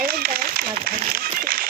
Hello guys, mag-unboxing.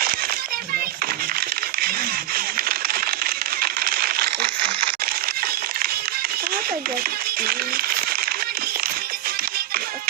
How to get this?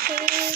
Okay.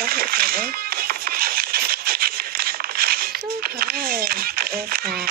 Dahil sabi, so hard to open.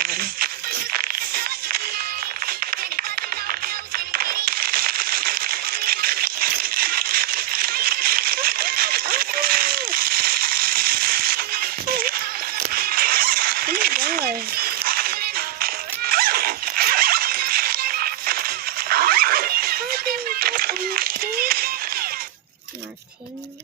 Nothing.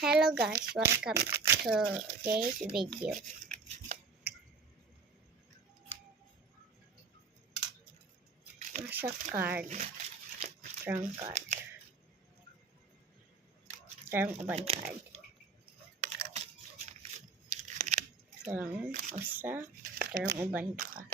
Hello guys, welcome to today's video. Nasa card. Trump card. Trump uban card. Trump usa. Trump uban ka.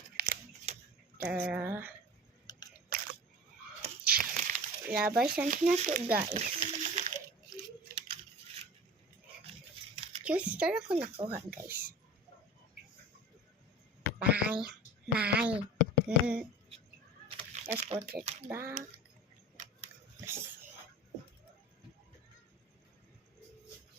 Tara. Labay saan na to guys. Just tara ko nakuha guys. Bye. Bye. Let's put it back.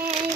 Okay.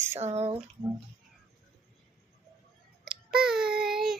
So, bye.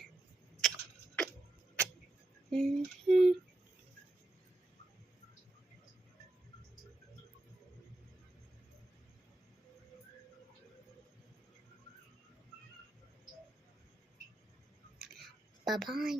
Bye-bye.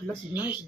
That's nice.